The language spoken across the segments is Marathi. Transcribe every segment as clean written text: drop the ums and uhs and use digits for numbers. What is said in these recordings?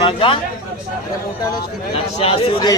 बघा लक्ष असू दे,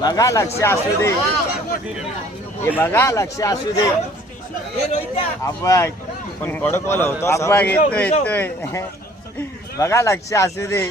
बघा लक्ष असू दे, हे बघा लक्ष असू दे. अब्बाग पण कडक वाला होता अब्बाग येतोय येतोय, बघा लक्ष असू दे.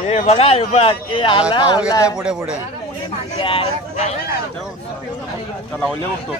हे बघा बघ हे आला पुढे पुढे लावले बघतो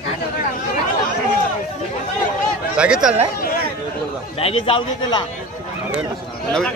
लगेच चाललाय बॅगेत जाऊ दे तुला. नवीन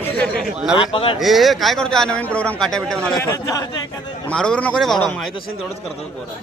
हे काय करतो हा नवीन प्रोग्राम काट्या बिट्या बनवला मारोवर नको रे बाबा. माहित असेल तेवढंच करतात पोरा,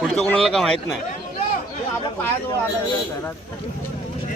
पुढचं कोणाला काय माहित नाही.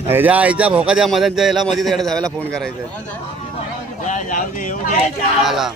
ह्याच्या आईच्या भोकाच्या मध्यांच्या याला मध्ये तिकडे जायला फोन करायचा आला.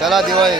चला दिवाळी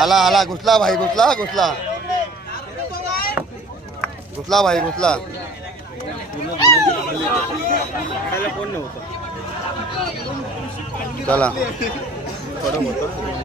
आला आला. घुसला भाई घुसला घुसला घुसला भाई घुसला. चला